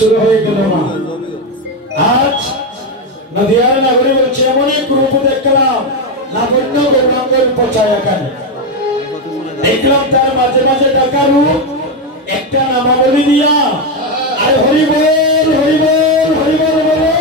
শুরু হয়ে গেল মা। আজ নদিয়ার নাগরী বলছে এমন এক রূপ দেখলাম লাবণ্য গৌরাঙ্গের পচায়াকারে দেখলাম তার মাঝে মাঝে ডাকা রূপ একটা নামাবলী দিয়া আর হরি বল হরি বল হরি বল বলে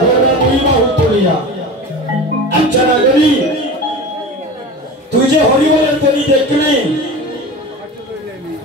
গৌরা দুই বাহু তুলিয়া। আচ্ছা নাগরী তুই যে হরি বলের তরি দেখলি,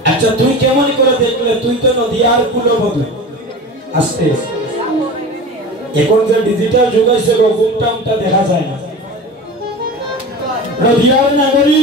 আচ্ছা তুই কেমন করে দেখলে? তুই তো নদিয়ার কুলবধূ। আস্তে এখন যে ডিজিটাল যুগ আছে ঘুমটামটা দেখা যায় না। নদিয়ার নাগরী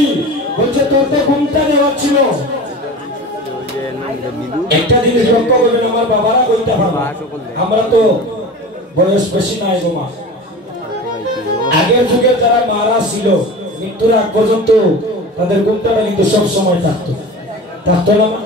বলছে তোর তো ঘুমটা দেওয়া ছিল। একটা জিনিস লক্ষ্য করবেন, আমার বাবারা কইতে পারবে, আমরা তো বয়স বেশি নাই গো মা। আগের যুগে যারা মারা ছিল মৃত্যুর আগ পর্যন্ত তাদের ঘুমটাটা কিন্তু সব সময় থাকতো না মা।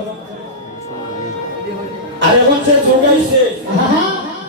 আর এখন সে যুগ আইছে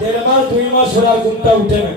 1.5 মাস 2 মাস হওয়ার ঘুমটা উঠে না।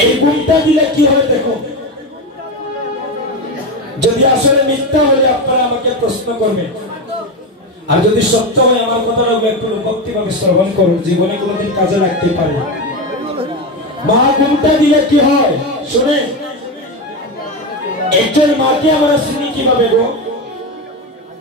এই ঘুমটা দিলে কি হয় দেখো, যদি আসলে মিথ্যা হলে আপনারা আমাকে প্রশ্ন করবেন, আর যদি সত্য হয় আমার কথাটা একটু ভক্তিভাবে শ্রবণ করুন, জীবনে কোনোদিন কাজে লাগতে পারে। মা ঘুমটা দিলে কি হয় শুনে, একজন মাকে আমরা চিনি কিভাবে গো?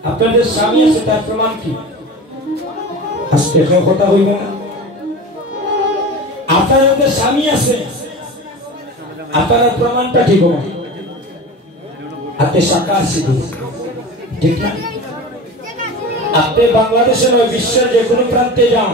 আপনাদের স্বামী আছে তার প্রমাণ কি? আজকে কথা হইব না। আপনাদের স্বামী আছে আপনার প্রমাণটা ঠিক হবে, আপনি সাকা আছে ঠিক না? আপনি বাংলাদেশে নয় বিশ্বের যে কোনো প্রান্তে যান,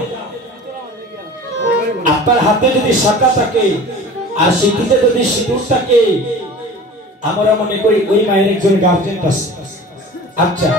আপনার হাতে যদি সাকা থাকে আর সিঁথিতে যদি সিঁদুর থাকে, আমরা মনে করি ওই মায়ের একজন গার্জেন আছে। আচ্ছা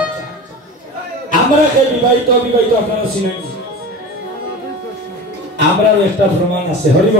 আমরা বিবাহিত অবিবাহিত আপনারা চিনেন, আমরাও একটা প্রমাণ আছে। হরিব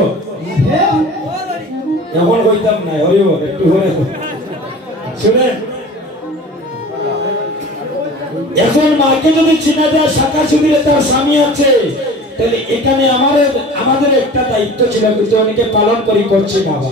এখন কইতাম না, হরিব একটু হরে শুনেন। এখন মাকে যদি চিনা যায় শাখা সুবিধে তার স্বামী আছে, তাহলে এখানে আমাদের একটা দায়িত্ব ছিল, কিন্তু অনেকে পালন করছে বাবা।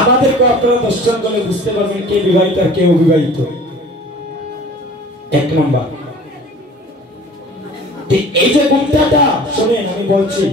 আমাদেরকে আপনারা দর্শন করলে বুঝতে পারবেন কে বিবাহিত আর কে অবিবাহিত। 1 নম্বর, এই যে ঘুমটাটা শোনেন, আমি বলছি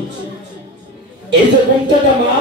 এই যে ঘুমটাটা মা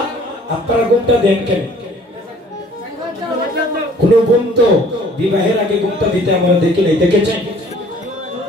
আপনারা ঘুমটা দেন কেন? কোন ঘুম তো বিবাহের আগে ঘুমটা দিতে আমরা দেখি নাই, দেখেছেন?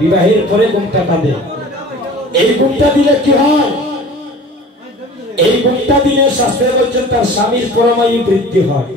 বিবাহের পরে ঘুমটা কাঁদে। এই ঘুমটা দিলে কি হয়? এই ঘুমটা দিলে শাস্ত্রে বলছেন তার স্বামীর পরমায়ু বৃদ্ধি হয়।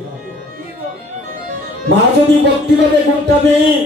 মা যদি ভক্তিভাবে ঘুমটা দেন,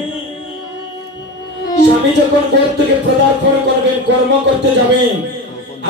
স্বামী যখন ঘর থেকে পদার্পণ করবেন, কর্ম করতে যাবেন,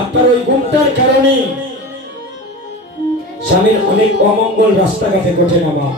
আপনার ওই ঘুমটার কারণে স্বামীর অনেক অমঙ্গল রাস্তাঘাটে ঘটে না মা।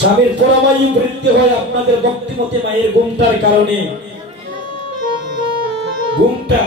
স্বামীর পরমায়ু বৃদ্ধি হয় আপনাদের ভক্তিমতী মায়ের ঘুমটার কারণে। ঘুমটা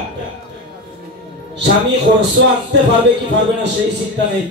স্বামী খরচ আনতে পারবে কি পারবে না সেই চিন্তা নেই।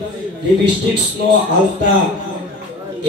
লিপস্টিক, স্নো, আলতা,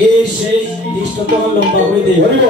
এই সেই লিস্ট তো লম্বা করে দেয়। হরিব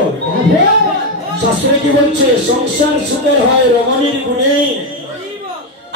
শাস্ত্রে কি বলছে? সংসার সুখের হয় রমণীর গুণে,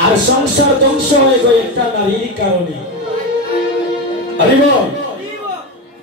আর সংসার ধ্বংস হয়ে যায় একটা নারীর কারণে। হরিব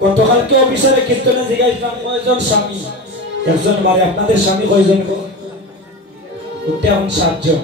গতকালকে অফিসারে কীর্তনে জিজ্ঞাসা কয়জন স্বামী, একজন মারে। আপনাদের স্বামী কয়জন? এখন 7 জন।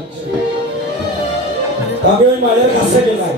আমি ওই মায়ের কাছে গেলাম,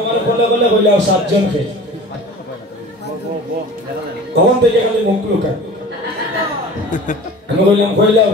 আমার বলে বলে বললাম 7 জনকে। তখন থেকে খালি মুখ লুকায়। আমি বললাম কইলাম,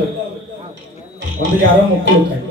তখন থেকে আরো মুখ লুকায়।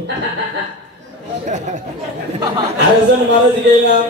আরেকজন মারা জিজ্ঞাসলাম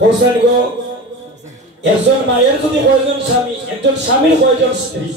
করছেন গো, একজন মায়ের যদি কয়জন স্বামী, একজন স্বামীর কয়জন স্ত্রী?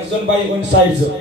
একজন ভাই কোন 60 জন।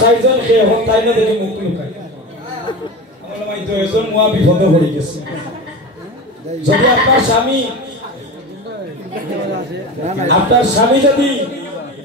60 জন কে এখন তাই না দেখে মুখ লুকায়। বললাম এই তো একজন মুয়া বিপদে পড়ে গেছে। যদি আপনার স্বামী যদি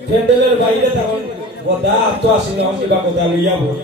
প্যান্ডেলের বাইরে তখন বদা তো আসলে কিবা কথা লইয়া বল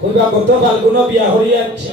কইবা কত ফাল্গুন বিয়া হইয়া আনছি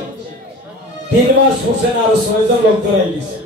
3 মাস ফুসেন আর 6 জন লোক ধরাই দিছে।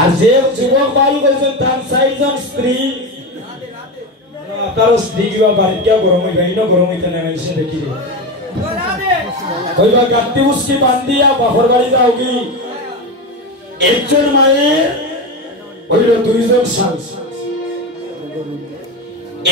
আর যে যুবক ভাই বলছেন তার 6 জন স্ত্রী, আপনার স্ত্রী কিবা বাড়ি গিয়া গরম হয়ে গেল, গরম হইতে না এসে দেখি কইবা গাঁটি উস্কি বান্ধিয়া বাপর বাড়ি যাও কি? একজন মায়ের হইল দুইজন স্বামী।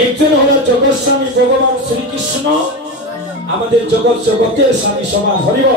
একজন হলো জগৎ স্বামী ভগবান শ্রীকৃষ্ণ, আমাদের জগৎ জগতের স্বামী সবার, হরিব।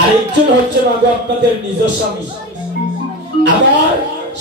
আর একজন হচ্ছে মাগো আপনাদের নিজ স্বামী। আবার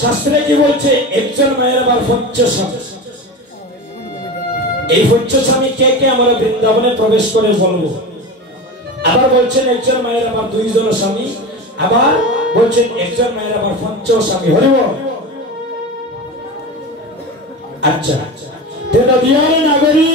শাস্ত্রে কি বলছে, একজন মায়ের আবার পঞ্চ স্বামী। এই পঞ্চ স্বামী কে কে আমরা বৃন্দাবনে প্রবেশ করে বলবো। আবার বলছেন একজন মায়ের আবার দুইজন স্বামী, আবার বলছেন একজন মায়ের আবার পঞ্চ স্বামী, হরিব। আচ্ছা, নদিয়ার নাগরী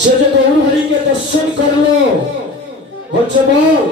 সে যে গৌর হরিকে দর্শন করলো, বলছে বল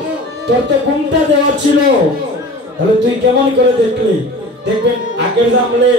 তোর তো ঘুমটা দেওয়া ছিল, তাহলে তুই কেমন করে দেখলি? দেখবেন আগের জামলে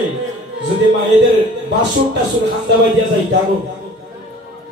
যদি মায়েদের বাসুরটা সুর খান্দা বাজিয়া যাইতে আরো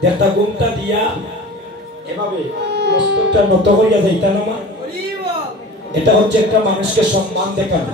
দেখতা ঘুমটা দিয়া এভাবে মস্তকটা নত করিয়া যাইতা না মা। এটা হচ্ছে একটা মানুষকে সম্মান দেখানো।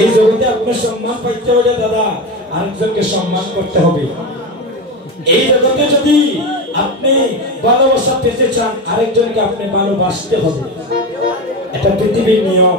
এই জগতে আপনার সম্মান পাইতে হলে দাদা আরেকজনকে সম্মান করতে হবে। এই জগতে যদি আপনি ভালোবাসা পেতে চান, আরেকজনকে আপনি ভালোবাসতে হবে। এটা পৃথিবীর নিয়ম।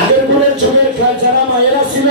আগের গুণের যুগের যারা মায়েরা ছিল,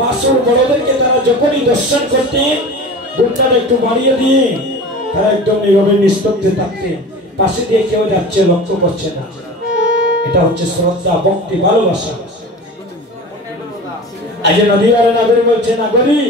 বাসুর বড়দেরকে তারা যখনই দর্শন করতেন, ঘুমটাটা একটু বাড়িয়ে দিয়ে তারা একদম নীরবে নিস্তব্ধে থাকতেন। পাশে দিয়ে কেউ যাচ্ছে লক্ষ্য করছে না। এটা হচ্ছে শ্রদ্ধা, ভক্তি, ভালোবাসা। আজ নদীর নাগরী বলছে, নাগরী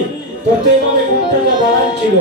তোর তো এইভাবে ঘুমটাটা বাড়াই ছিল,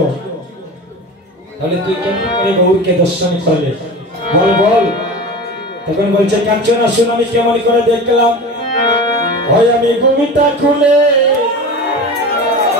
তাহলে তুই কেমন করে গৌরকে দর্শন করলে? বল বল। তখন বলছে, কাঁদছো না, শুন আমি কেমন করে দেখলাম। হয় আমি ঘুমটা খুলে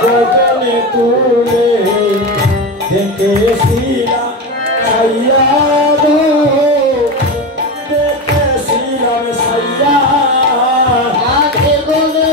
গগনে তুলে দেখেছিলাম সাইয়া গো, দেখেছিলাম সাইয়া। আগে বলে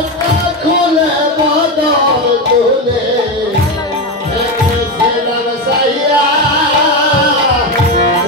খুলে বদল তুলে দেখেছিলাম সাইয়া,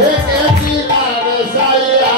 দেখেছিলাম সাইয়া।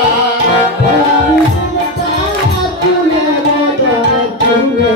তুলে বদল তুলে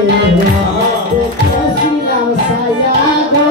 দেখেছিলাম সাইয়া গো,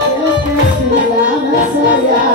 দেখেছিলাম সাইয়া।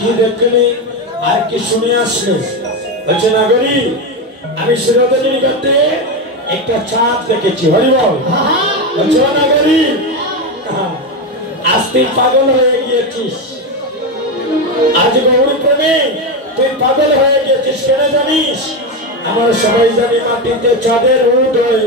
কি দেখলে আর কি শুনে আসলে বলছে নাগরি আমি সিরাজের নিকটে একটা চাঁদ দেখেছি হরি বল বলছে নাগরি আজ তুই পাগল হয়ে গিয়েছিস আজ গৌরী প্রেমে তুই পাগল হয়ে গিয়েছিস কেন জানিস আমরা সবাই জানি মাটিতে চাঁদের উদয়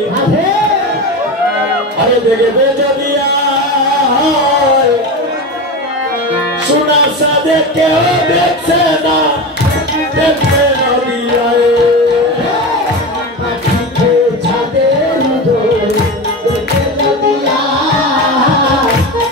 আরে দেখে বেজা দিয়া সোনা সাদে কেউ দেখছে না দেখছে না দিয়ায় মাটিতে চাঁদের উদয় দেখে নদিয়া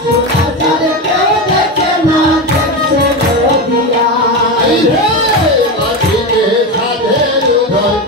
সোনা চাঁদে কেউ দেখে না দেখছে নদিয়া মাটিতে চাঁদের উদয়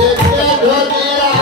দেখে নদিয়া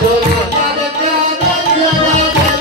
সোনা চাঁদে কেউ দেখে না দেখছে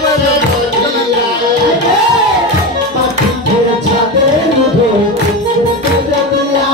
নদিয়া মাটিতে চাঁদের উদয় দেখে নদিয়া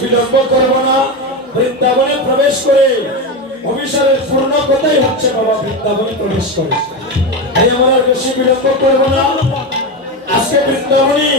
বিলম্ব করব না বৃন্দাবনে প্রবেশ করে অভিসারের পূর্ণ কথাই হচ্ছে বাবা বৃন্দাবনে প্রবেশ করে তাই আমরা বেশি বিলম্ব করব না আজকে বৃন্দাবনে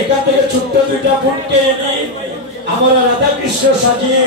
এখান থেকে ছোট্ট দুইটা ফুটকে এনে আমরা রাধা কৃষ্ণ সাজিয়ে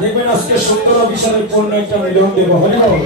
দেখবেন আজকে সুন্দর অভিসারের পূর্ণ একটা মিলন দেব হরিবল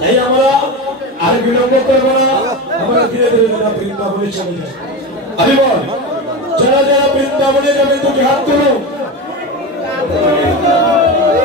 তাই আমরা আর বিলম্ব করব না আমরা ধীরে ধীরে বৃন্দাবনে চলে যাই হরিবল যারা যারা বৃন্দাবনে যাবেন দুটি হাত তুলুন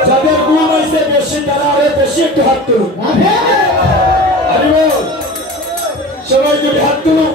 যাদের গুণ হয়েছে বেশি তারা আরো বেশি একটু হাত তুলুন হরিবল সবাই দুটি হাত তুলুন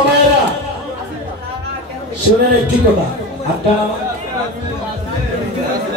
মায়েরা শুনেন একটি কথা হাতটা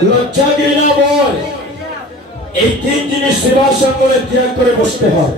লজ্জা ঘৃণা ভয় এই তিন জিনিস সেবার সঙ্গে ত্যাগ করে বসতে হয়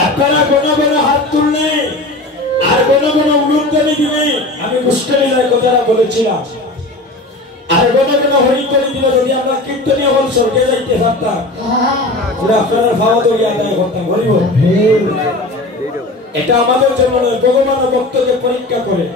আপনারা কোনো কোনো হাত তুললে আর কোনো কোনো উলুমদানি দিলে আমি মুশকিলের কথাটা বলেছিলাম আর কোনো কোনো হরিকলি দিলে যদি আমরা কীর্তনীয় হল স্বর্গে যাইতে পারতাম আপনারা ভাবা দড়ি আদায় করতাম হরিব এটা আমাদের জন্য নয় ভগবান ভক্তকে পরীক্ষা করে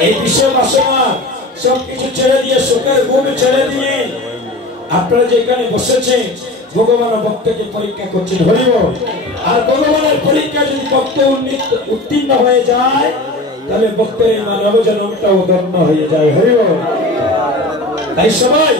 এই বিষয় বাসনা সবকিছু ছেড়ে দিয়ে সুখের গুণ ছেড়ে দিয়ে আপনারা যেখানে বসেছেন ভগবান ভক্তকে পরীক্ষা করছেন হরিব আর ভগবানের পরীক্ষা যদি ভক্ত উত্তীর্ণ হয়ে যায় তাহলে ভক্তের মানব জন্মটাও ধন্য হয়ে যায় হরিব তাই সবাই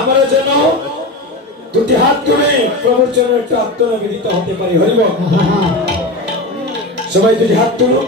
আমরা যেন দুটি হাত তুলে প্রভুর জন্য একটু আত্মনিবেদিত হতে পারি হরিব সবাই দুটি হাত তুলুন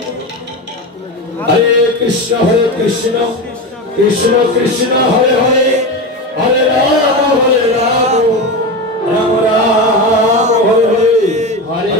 হরে কৃষ্ণ কৃষ্ণ কৃষ্ণ হরে হরে হরে রাম রাম রাম হরে হরে হরে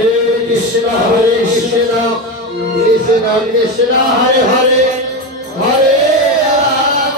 কৃষ্ণ কৃষ্ণ কৃষ্ণ হরে হরে হরে রাম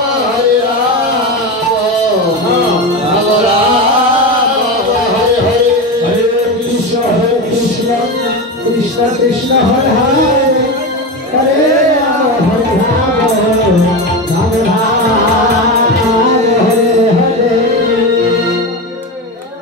রাম রাম হরে হরে হরে কৃষ্ণ কৃষ্ণ কৃষ্ণ হরে হরে হরে রাম রাম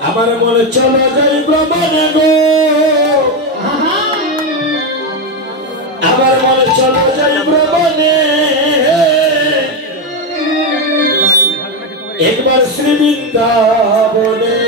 আমার মনে চলে যাই ভ্রমণে গো আমার মনে চলে যাই ভ্রমণে একবার শ্রী বৃন্দাবনে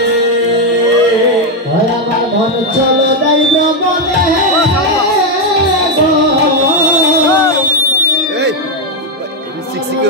আমার মন চলে যাই ভ্রমণে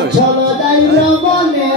চলো যাই ভ্রমণে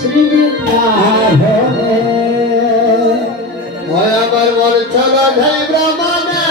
শ্রী বৃন্দাবনে আমার মন চলো যাই ভ্রমণে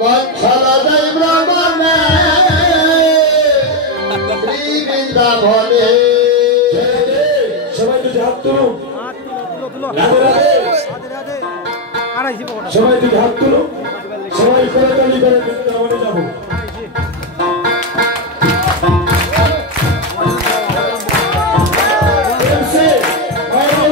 মন চলো যাই ভ্রমণে শ্রী বৃন্দাবনে সবাই দুটি হাত তুলুন সবাই দুটি হাত তুলুন সবাই করে তালি করে বৃন্দাবনে যাবো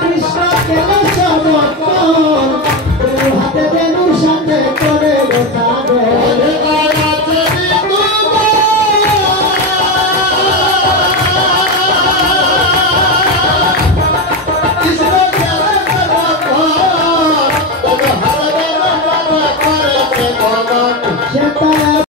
কৃষ্ণ কেন সব হাতে